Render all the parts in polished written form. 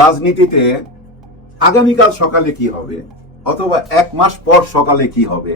রাজনীতিতে আগামীকাল সকালে কি হবে, অথবা 1 মাস পর সকালে কি হবে,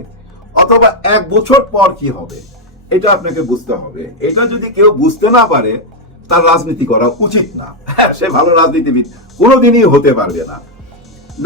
অথবা 1 বছর পর কি হবে, এটা আপনাকে বুঝতে হবে। এটা যদি কেউ বুঝতে না পারে তার রাজনীতি করা উচিত না। সে ভালো রাজনীতিবিদ কোনোদিনই হতে পারবে না।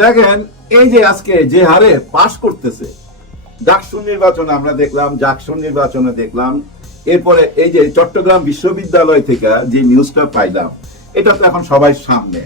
দেখেন, এই যে আজকে যে হারে পাশ করতেছে, ডাকসু নির্বাচনে আমরা দেখলাম, জাকসু নির্বাচনে দেখলাম, এরপরে এই যে চট্টগ্রাম বিশ্ববিদ্যালয় থেকে যে নিউজটা পাইলাম, এটা তো এখন সবাই সামনে।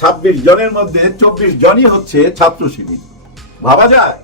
26 জনের মধ্যে 24 জনই হচ্ছে ছাত্র শিবির। ভাবা যায়?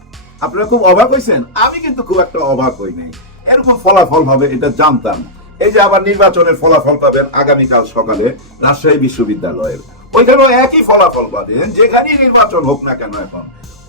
আপনারা খুব অবাক হয়েছেন? আমি কিন্তু খুব একটা অবাক হই নাই। এরকম ফলাফল হবে এটা জানতাম। এই যে আবার নির্বাচনের ফলাফল পাবেন আগামীকাল সকালে রাজশাহী বিশ্ববিদ্যালয়ের, ওইখানেও একই ফলাফল পাবেন। যেখানেই নির্বাচন হোক না কেন, এখন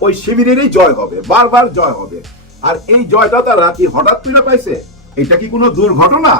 ওই শিবিরেরই জয় হবে, বারবার জয় হবে। আর এই জয়টা তারা কি হঠাৎ করে পাইছে? এটা কি কোনো দুর্ঘটনা?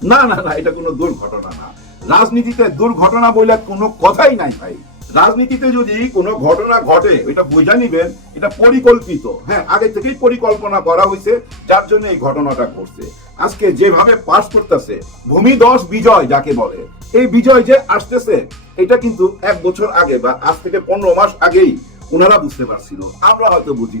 না না না, এটা কোনো দুর্ঘটনা না। রাজনীতিতে দুর্ঘটনা বলে কোনো কথাই নাই ভাই। রাজনীতিতে যদি কোনো ঘটনা ঘটে, এটা বুঝা নিবেন এটা পরিকল্পিত। হ্যাঁ, আগে থেকেই পরিকল্পনা করা হয়েছে, যার জন্য এই ঘটনাটা ঘটছে। আজকে যেভাবে পাস করতেছে, ভূমিধস বিজয় যাকে বলে, এই বিজয় যে আসতেছে, এটা কিন্তু 1 বছর আগে বা আজ থেকে 15 মাস আগেই ওনারা বুঝতে পারছিল। আমরা হয়তো বুঝি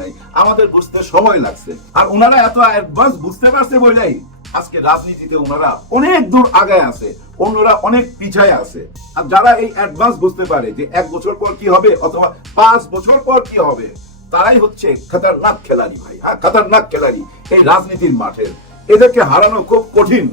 নাই, আমাদের বুঝতে সময় লাগছে। আর ওনারা এত অ্যাডভান্স বুঝতে পারছে বলেই আজকে রাজনীতিতে ওনারা অনেক দূর আগায় আছে, অন্যরা অনেক পিছায় আছে। আর যারা এই অ্যাডভান্স বুঝতে পারে যে 1 বছর পর কি হবে অথবা 5 বছর পর কি হবে, তারাই হচ্ছে খতরনাক খেলাড়ি ভাই। হ্যাঁ, খতরনাক খেলাড়ি এই রাজনীতির মাঠে। এদেরকে হারানো খুব কঠিন।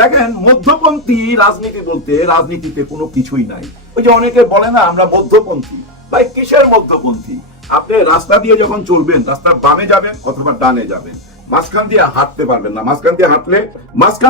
দেখেন, মধ্যপন্থী রাজনীতি বলতে রাজনীতিতে কোনো কিছুই নাই। ওই যে অনেকে বলে না আমরা মধ্যপন্থী। ভাই, কিসের মধ্যপন্থী? আপনি রাস্তা দিয়ে যখন চলবেন, রাস্তার বামে যাবেন অথবা ডানে যাবেন, মাঝখান দিয়ে হাঁটতে পারবেন না। মাঝখান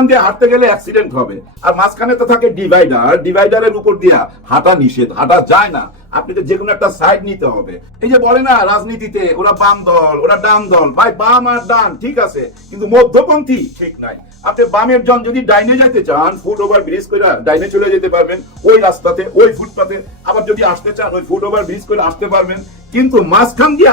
দিয়ে হাঁটতে গেলে অ্যাক্সিডেন্ট হবে। আর মাঝখানে তো থাকে ডিভাইডার, ডিভাইডারের উপর দিয়ে হাঁটা নিষেধ, হাঁটা যায় না। আপনি তো যে কোনো একটা সাইড নিতে হবে। এই যে বলে না রাজনীতিতে ওরা বাম দল, ওরা ডান দল। ভাই, বাম আর ডান ঠিক আছে, কিন্তু মধ্যপন্থী ঠিক নাই। আপনি বামের জন যদি ডাইনে যেতে চান, ফুট ওভার ব্রিজ করে ডাইনে চলে যেতে পারবেন, ওই রাস্তাতে, ওই ফুটপাতে। আবার যদি আসতে চান, ওই ফুট ওভার ব্রিজ করে আসতে পারবেন, কিন্তু মাঝখান দিয়ে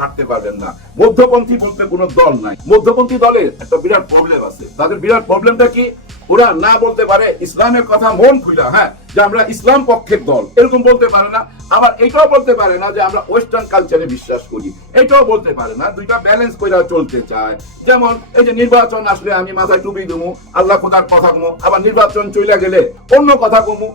হাঁটতে পারবেন না। মধ্যপন্থী বলতে কোনো দল নাই। মধ্যপন্থী দলের একটা বিরাট প্রবলেম আছে। তাদের বিরাট প্রবলেমটা কি? ওরা না বলতে পারে ইসলামের কথা মন খুলে, হ্যাঁ, যে আমরা ইসলাম পক্ষের দল, এরকম বলতে পারে না। আবার এটাও বলতে পারে না যে আমরা ওয়েস্টার্ন কালচারে বিশ্বাস করি, এটাও বলতে পারে না। দুইটা ব্যালেন্স করে চলতে চায়। যেমন এই যে নির্বাচন আসলে আমি মাথায় টুপি দেবো, আল্লাহ খোদার কথা কমো, আবার নির্বাচন চলে গেলে অন্য কথা কমু।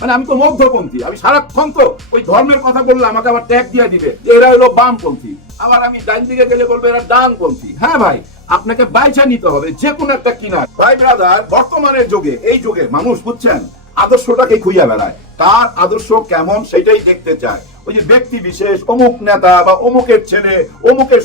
মানে আমি তো মধ্যপন্থী। আমি সারাক্ষণ তো ওই ধর্মের কথা বললে আমাকে আবার ট্যাগ দিয়ে দিবে যে এরা হলো বামপন্থী। আবার আমি ডান দিকে গেলে বলবো এরা ডানপন্থী। হ্যাঁ ভাই, আপনাকে বাইচা নিতে হবে যে কোনো একটা কিনার। ভাই ব্রাদার, বর্তমানের যুগে, এই যুগে মানুষ বুঝছেন আদর্শটাকে খুঁজে বেড়ায়। তার আদর্শ কেমন সেটাই দেখতে চায়। ওই যে ব্যক্তি বিশেষ, অমুক নেতা বা অমুকের ছেলে, অমুকের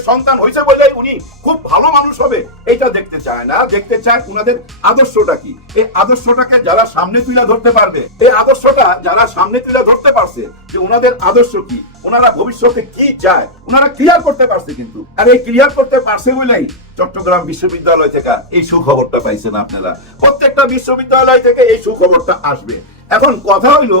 সন্তান হয়েছে বলেই উনি খুব ভালো মানুষ হবে, এটা দেখতে চায় না। দেখতে চায় উনাদের আদর্শটা কি। এই আদর্শটাকে যারা সামনে তুলে ধরতে পারবে, এই আদর্শটা যারা সামনে তুলে ধরতে পারছে যে উনাদের আদর্শ কি, ওনারা ভবিষ্যতে কি চায়, ওনারা ক্লিয়ার করতে পারছে। কিন্তু আর এই ক্লিয়ার করতে পারছে বলেই চট্টগ্রাম বিশ্ববিদ্যালয় থেকে এই সুখবরটা পাইছেন আপনারা। প্রত্যেকটা বিশ্ববিদ্যালয় থেকে এই সুখবরটা আসবে। এখন কথা হইলো,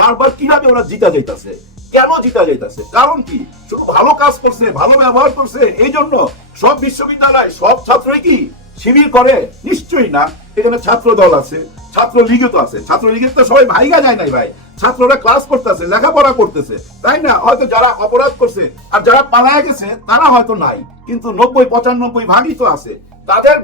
বারবার কিভাবে ওরা জিতা যাইতাছে, কেন জিতা যাইতাছে, কারণ কি? শুধু ভালো কাজ করছে, ভালো ব্যবহার করছে এই জন্য সব বিশ্ববিদ্যালয় সব ছাত্রই কি শিবির করে? নিশ্চয়ই না। এখানে ছাত্র দল আছে, ছাত্র লীগও তো আছে। ছাত্র লীগের তো সবাই ভাইগা যায় নাই ভাই। ছাত্ররা ক্লাস করতেছে, লেখাপড়া করতেছে, তাই না? হয়তো যারা অপরাধ করছে আর যারা পালায় গেছে তারা হয়তো নাই, কিন্তু 90-95 ভাগই তো আছে। তাদের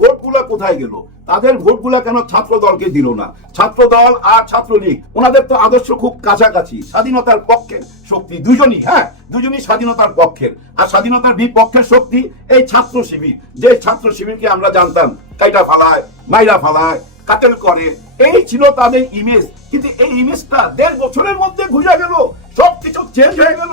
ভোটগুলা কোথায় গেল? তাদের ভোটগুলা কেন ছাত্র দলকে দিল না? ছাত্র দল আর ছাত্রলীগ ওনাদের তো আদর্শ খুব কাছাকাছি। স্বাধীনতার পক্ষের শক্তি দুজনই, হ্যাঁ, দুজনই স্বাধীনতার পক্ষের। আর স্বাধীনতার বিপক্ষের শক্তি এই ছাত্র শিবির। যে ছাত্র শিবিরকে আমরা জানতাম কাইটা ফালায়, মাইরা ফালায়, কাটেল করে, এই ছিল তাদের ইমেজ। কিন্তু এই ইমেজটা 1.5 বছরের মধ্যে ঘুরে গেল, সবকিছু চেঞ্জ হয়ে গেল।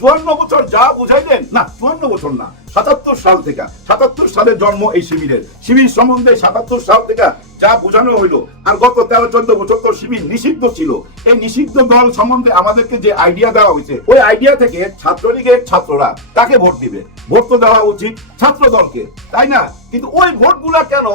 54 বছর যা বুঝাইলেন, না 54 বছর না, 77 সাল থেকে, 77 সালে জন্ম এই শিবিরের। শিবির সম্বন্ধে 77 সাল থেকে যা বোঝানো হইলো, আর গত 13-14 বছর তো শিবির নিষিদ্ধ ছিল। এই নিষিদ্ধ দল সম্বন্ধে আমাদেরকে যে আইডিয়া দেওয়া হয়েছে, ওই আইডিয়া থেকে ছাত্রলীগের ছাত্ররা তাকে ভোট দিবে। ভোট তো দেওয়া উচিত ছাত্র দলকে, তাই না? কিন্তু ওই ভোটগুলা কেন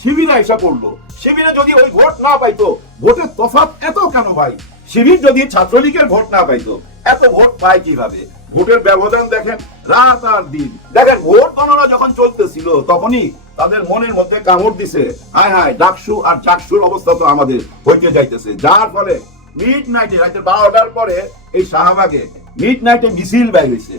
শিবিরে এসে পড়লো? শিবিরে যদি ওই ভোট না পাইতো, ভোটের তফাৎ এত কেন ভাই? শিবির যদি ছাত্রলীগের ভোট না পাইতো, এত ভোট পায় কিভাবে? ভোটের ব্যবধান দেখেন, রাত আর দিন। দেখেন, ভোট গণনা যখন চলতেছিল তখনই তাদের মনের মধ্যে কামড় দিছে, হায় হায়, ডাকসু আর জাকসুর অবস্থা তো আমাদের হইতে যাইতেছে। যার ফলে মিড নাইটে রাতে 12টার পরে এই শাহবাগে মিড নাইটে মিছিল বের হয়েছে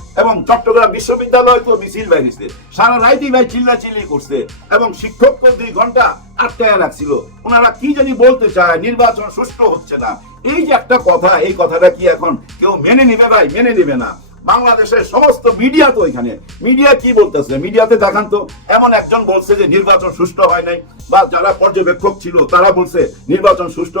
এবং চট্টগ্রাম বিশ্ববিদ্যালয় তো মিছিল বের হয়েছে, সারা রাইতেই ভাই চিল্লাচিল্লি করছে এবং শিক্ষককে 2 ঘন্টা আটকায় রাখছিল। ওনারা কি জানি বলতে চায়, নির্বাচন সুষ্ঠু হচ্ছে না। এই যে একটা কথা, এই কথাটা কি এখন কেউ মেনে নেবে ভাই? মেনে নেবে না। বাংলাদেশের সমস্ত মিডিয়া তো এখানে, মিডিয়া কি বলতেছে? মিডিয়াতে দেখান তো এমন একজন বলছে যে নির্বাচন সুষ্ঠু হয় নাই, বা যারা পর্যবেক্ষক ছিল তারা বলছে নির্বাচন সুষ্ঠু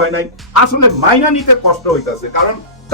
হয় নাই। আসলে মাইনা নিতে কষ্ট হইতেছে,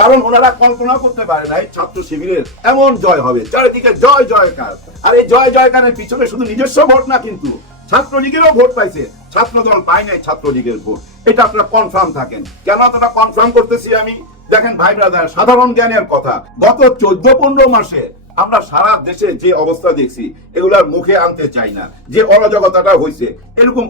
কারণ ওনারা কল্পনা করতে পারে নাই ছাত্র শিবিরের এমন জয় হবে, চারিদিকে জয় জয়কার। আর এই জয় জয়কারের পিছনে শুধু নিজস্ব ভোট না, কিন্তু ছাত্রলীগেরও ভোট পাইছে, ছাত্রদল পায় নাই ছাত্রলীগের ভোট। এটা আপনারা কনফার্ম থাকেন। কেন এতটা কনফার্ম করতেছি আমি? দেখেন ভাই ব্রাদার, সাধারণ জ্ঞানের কথা, গত 14-15 মাসে আমরা সারা দেশে যে অবস্থা দেখছি এগুলার মুখে আনতে চাই না। যে অরাজকতাটা হয়েছে, এরকম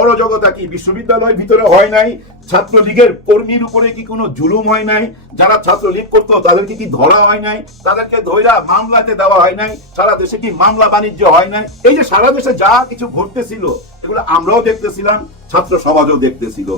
অরাজকতা কি বিশ্ববিদ্যালয়ের ভিতরে হয় নাই? ছাত্রলীগের কর্মীর উপরে কি কোনো জুলুম হয় নাই? যারা ছাত্রলীগ করতো তাদেরকে কি ধরা হয় নাই? তাদেরকে ধইরা মামলাতে দেওয়া হয় নাই? সারা দেশে কি মামলা বাণিজ্য হয় নাই? এই যে সারা দেশে যা কিছু ঘটতেছিল এগুলো আমরাও দেখতেছিলাম, ছাত্র সমাজও দেখতেছিল।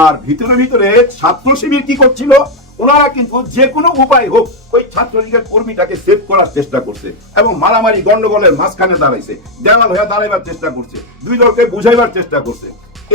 আর ভিতরে ভিতরে ছাত্র শিবির কি করছিল? ওনারা কিন্তু যে কোনো উপায় হোক ওই ছাত্রলীগের কর্মীটাকে সেভ করার চেষ্টা করছে এবং মারামারি গন্ডগোলের মাঝখানে দাঁড়াইছে, দেওয়াল হয়ে দাঁড়াইবার চেষ্টা করছে, 2 দলকে বুঝাইবার চেষ্টা করছে।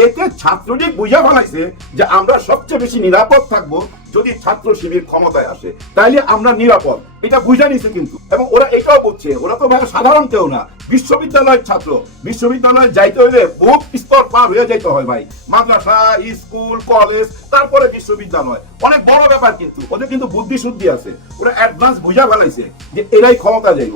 এতে ছাত্রলীগ বুঝা ফেলাইছে যে আমরা সবচেয়ে বেশি নিরাপদ থাকবো যদি ছাত্র শিবির ক্ষমতায় আসে, তাইলে আমরা নিরাপদ, এটা বুঝা নিছে কিন্তু। এবং ওরা এটাও বুঝছে, ওরা তো ভাই সাধারণ কেউ না, বিশ্ববিদ্যালয়ের ছাত্র। বিশ্ববিদ্যালয়ে যাইতে হইলে বহুত স্তর পার হয়ে যাইতে হয় ভাই, মাদ্রাসা, স্কুল, কলেজ, তারপরে বিশ্ববিদ্যালয়, অনেক বড় ব্যাপার। কিন্তু ওদের কিন্তু বুদ্ধি শুদ্ধি আছে, ওরা অ্যাডভান্স বুঝা ফেলাইছে যে এরাই ক্ষমতা যাইব,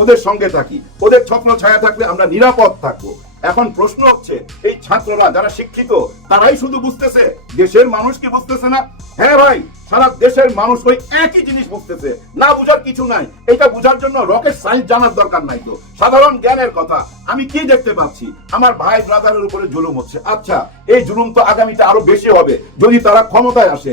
ওদের সঙ্গে থাকি, ওদের ছত্র ছায়া থাকলে আমরা নিরাপদ থাকবো। এখন প্রশ্ন হচ্ছে, এই ছাত্ররা যারা শিক্ষিত তারাই শুধু বুঝতেছে, দেশের মানুষ কি বুঝতেছে না? হ্যাঁ ভাই, সারা দেশের মানুষ ওই একই জিনিস বুঝতেছে, না বুঝার কিছু নাই। এটা বুঝার জন্য রকেট সায়েন্স জানার দরকার নাই তো, সাধারণ জ্ঞানের কথা। আমি কি দেখতে পাচ্ছি? আমার ভাই ব্রাদারের উপরে জুলুম হচ্ছে। আচ্ছা, এই জুলুম তো আগামীতে আরো বেশি হবে যদি তারা ক্ষমতায় আসে।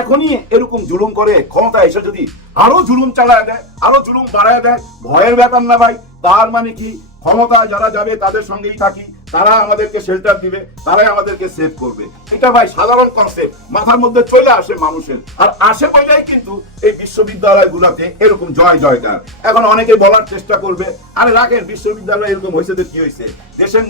এখনই এরকম জুলুম করে ক্ষমতায় এসে যদি আরো জুলুম চালায় দেয়, আরো জুলুম বাড়ায় দেয়, ভয়ের ব্যাপার না ভাই? তার মানে কি ক্ষমতায় যারা যাবে তাদের সঙ্গেই থাকি, তারা আমাদেরকে শেল্টার দিবে, তারাই আমাদেরকে সেভ করবে। এটা ভাই সাধারণ কনসেপ্ট মাথার মধ্যে চলে আসে মানুষের, আর আসে বলেই কিন্তু এই বিশ্ববিদ্যালয়গুলোতে এরকম জয় জয়কার। এখন অনেকে বলার চেষ্টা করবে, আরে রাখেন, বিশ্ববিদ্যালয় এরকম হয়েছে তো কি হয়েছে? দেশের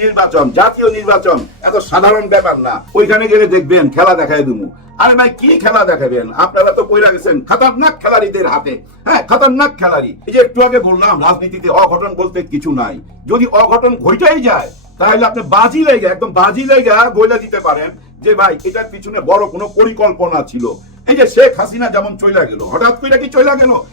নির্বাচন, জাতীয় নির্বাচন এত সাধারণ ব্যাপার না, ওইখানে গেলে দেখবেন খেলা দেখায় দেবো। আরে ভাই, কি খেলা দেখাবেন? আপনারা তো পয়রা গেছেন খাতারনাক খেলাড়িদের হাতে। হ্যাঁ, খাতারনাক খেলাড়ি। এই যে একটু আগে বললাম, রাজনীতিতে অঘটন বলতে কিছু নাই। যদি অঘটন ঘটাই যায় তাহলে আপনি বাজি লেগে, একদম বাজি লেগে বইলা দিতে পারেন যে ভাই এটার পিছনে বড় কোনো পরিকল্পনা ছিল। এই যে শেখ হাসিনা যেমন চইলা গেল, হঠাৎ করে কি চইলা গেল?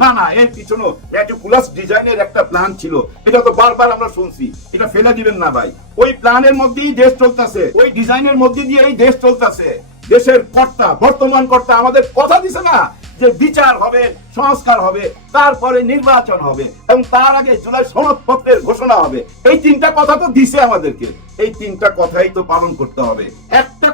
না না, এর পিছনে ম্যাটিকুলাস ডিজাইনের একটা প্ল্যান ছিল। এটা তো বারবার আমরা শুনছি, এটা ফেলে দিবেন না ভাই। ওই প্ল্যানের মধ্যেই দেশ চলতেছে, ওই ডিজাইনের মধ্যে দিয়ে এই দেশ চলতেছে। দেশের কর্তা, বর্তমান কর্তা আমাদের কথা দিছে না যে বিচার হবে, সংস্কার হবে, তারপরে নির্বাচন হবে এবং তার আগে জুলাই সনদপত্রের ঘোষণা হবে। এই 3টা কথা তো দিছে আমাদেরকে, এই 3টা কথাই তো পালন করতে হবে। একটা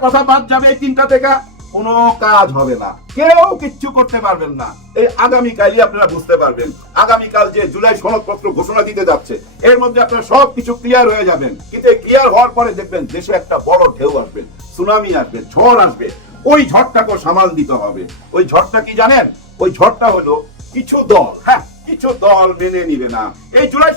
কথা বাদ যাবে এই 3টা থেকে, কোনো কাজ হবে না, কেউ কিচ্ছু করতে পারবেন না। এই আগামীকালই আপনারা বুঝতে পারবেন, আগামীকাল যে জুলাই সনদপত্র ঘোষণা দিতে যাচ্ছে এর মধ্যে আপনারা সবকিছু ক্লিয়ার হয়ে যাবেন। কিন্তু ক্লিয়ার হওয়ার পরে দেখবেন দেশে একটা বড় ঢেউ আসবে, সুনামি আসবে, ঝড় আসবে। ওই ঝড়টাকে সামাল দিতে হবে। ওই ঝড়টা কি জানেন? ওই ঝড়টা হলো কিছু দল, হ্যাঁ কিছু দল মেনে নিবে না, এই জুলাই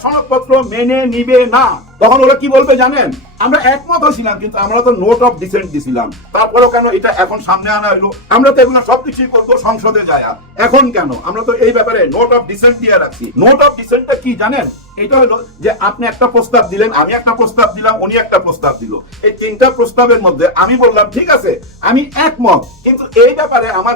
সনদপত্র মেনে নিবে না। তখন ওরা কি বলবে জানেন? আমরা একমত হয়েছিলাম, কিন্তু আমরা তো নোট অফ ডিসেন্ট দিছিলাম, তারপরেও কেন এটা এখন সামনে আনা হলো? আমরা তো এগুলো সবকিছুই করবো সংসদে যায়, এখন কেন? আমরা তো এই ব্যাপারে নোট অফ ডিসেন্ট দিয়ে রাখছি। নোট অফ ডিসেন্টটা কি জানেন? এটা হলো যে আপনি একটা প্রস্তাব দিলেন, আমি একটা প্রস্তাব দিলাম, উনি একটা প্রস্তাব দিল। এই 3টা প্রস্তাবের মধ্যে আমি বললাম ঠিক আছে আমি একমত, কিন্তু এই ব্যাপারে আমার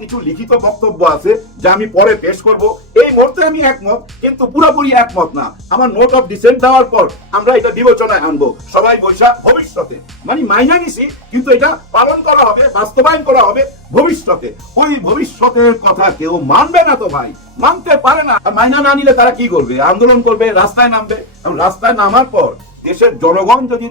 কিছু লিখিত বক্তব্য আছে যা আমি পরে পেশ করব। এই মুহূর্তে আমি একমত, কিন্তু পুরোপুরি একমত না। আমার নোট অফ ডিসেন্ট দেওয়ার পর আমরা এটা বিবেচনায় আনবো সবাই বৈশা ভবিষ্যতে, মানে মাইনা নিছি, কিন্তু এটা পালন করা হবে, বাস্তবায়ন করা হবে ভবিষ্যতে। ওই ভবিষ্যতের কথা কেউ মানবে না তো ভাই, মানতে পারে না। মাইনা না নিলে তারা কি করবে? আন্দোলন করবে, রাস্তায় নামবে। রাস্তায় নামার পর দেশের জনগণ যদি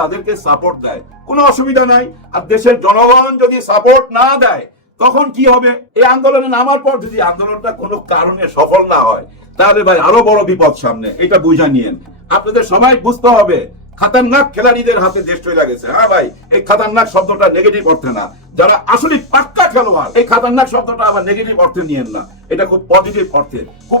তাদেরকে সাপোর্ট দেয় কোনো অসুবিধা নাই, আর দেশের জনগণ যদি সাপোর্ট না দেয় তখন কি হবে? এই আন্দোলনে নামার পর যদি আন্দোলনটা কোনো কারণে সফল না হয় তাহলে ভাই আরো বড় বিপদ সামনে, এটা বুঝা নিয়েন। আপনাদের সবাই বুঝতে হবে খাতারনাক খেলাড়িদের হাতে দেশ চলে গেছে। হ্যাঁ ভাই, এই খাতারনাক শব্দটা নেগেটিভ অর্থে না, যারা আসলে পাক্কা খেলোয়াড়, এই খাতারনাক শব্দটা আবার নেগেটিভ অর্থে নিয়েন না, এটা খুব পজিটিভ অর্থে, খুব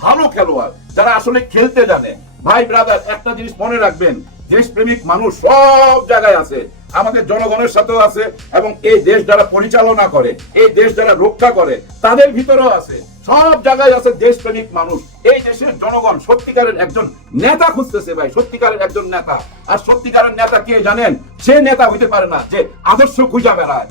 ভালো খেলোয়াড় যারা আসলে খেলতে জানে। ভাই ব্রাদার, একটা জিনিস মনে রাখবেন, দেশপ্রেমিক মানুষ সব জায়গায় আছে, আমাদের জনগণের সাথেও আছে, এবং এই দেশ যারা পরিচালনা করে, এই দেশ যারা রক্ষা করে, তাদের ভিতরেও আছে, সব জায়গায় আছে দেশপ্রেমিক মানুষ। এই দেশের জনগণ সত্যিকারের একজন নেতা খুঁজতেছে ভাই, সত্যিকারের একজন নেতা। আর সত্যিকারের নেতা কে জানেন? সে নেতা হইতে পারে না যে আদর্শ খুঁজা বেড়ায়,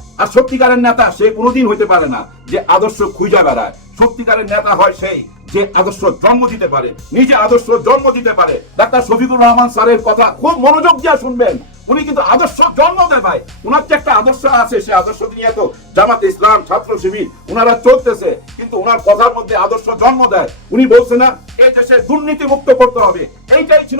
আর সত্যিকারের নেতা সে কোনোদিন হইতে পারে না যে আদর্শ খুঁজা বেড়ায়। সত্যিকারের নেতা হয় সেই যে আদর্শ জন্ম দিতে পারে, নিজে আদর্শ জন্ম দিতে পারে। ডাক্তার শফিকুর রহমান স্যারের কথা খুব মনোযোগ দিয়ে শুনবেন, উনি কিন্তু আদর্শ জন্ম দেয় ভাই। উনার যে একটা আদর্শ আছে, সে আদর্শ নিয়ে তো জামাত ইসলাম, ছাত্র শিবির উনারা চলতেছে, কিন্তু উনার কথার মধ্যে আদর্শ জন্ম দেয়। উনি বলছে না এই দেশে দুর্নীতি মুক্ত করতে হবে, এইটাই ছিল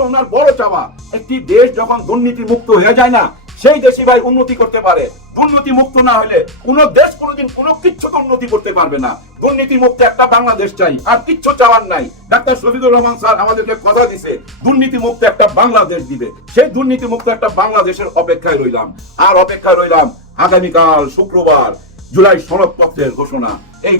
উনার বড় চাওয়া। একটি দেশ যখন দুর্নীতি মুক্ত হয়ে যায় না, সেই দেশই ভাই উন্নতি করতে পারে। দুর্নীতি মুক্ত না হলে কোন দেশ কোনোদিন কোনো কিচ্ছু উন্নতি করতে পারবে না। দুর্নীতি মুক্ত একটা বাংলাদেশ চাই, আর কিচ্ছু চাওয়ার নাই। ডাক্তার শফিকুর রহমান স্যার আমাদেরকে কথা দিছে দুর্নীতি মুক্ত একটা বাংলাদেশ দিবে। সেই দুর্নীতি মুক্ত একটা বাংলাদেশের অপেক্ষায় রইলাম, আর অপেক্ষায় রইলাম আগামীকাল শুক্রবার জুলাই সনদপত্রের ঘোষণা। এই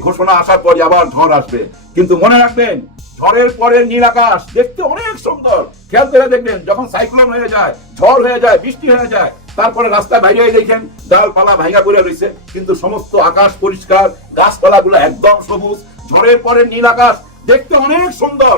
ঘোষণা আসার পরে আবার ঝড় আসবে, কিন্তু মনে রাখবেন, ঝড়ের পরে নীল আকাশ দেখতে অনেক সুন্দর। খেয়াল করে দেখবেন, যখন সাইক্লোন হয়ে যায়, ঝড় হয়ে যায়, বৃষ্টি হয়ে যায়, তারপরে রাস্তায় বাইরে দেখেন ডালপালা ভাঙা পড়ে রয়েছে, কিন্তু সমস্ত আকাশ পরিষ্কার, গাছপালা গুলো একদম সবুজ। ঝড়ের পরে নীল আকাশ দেখতে অনেক সুন্দর।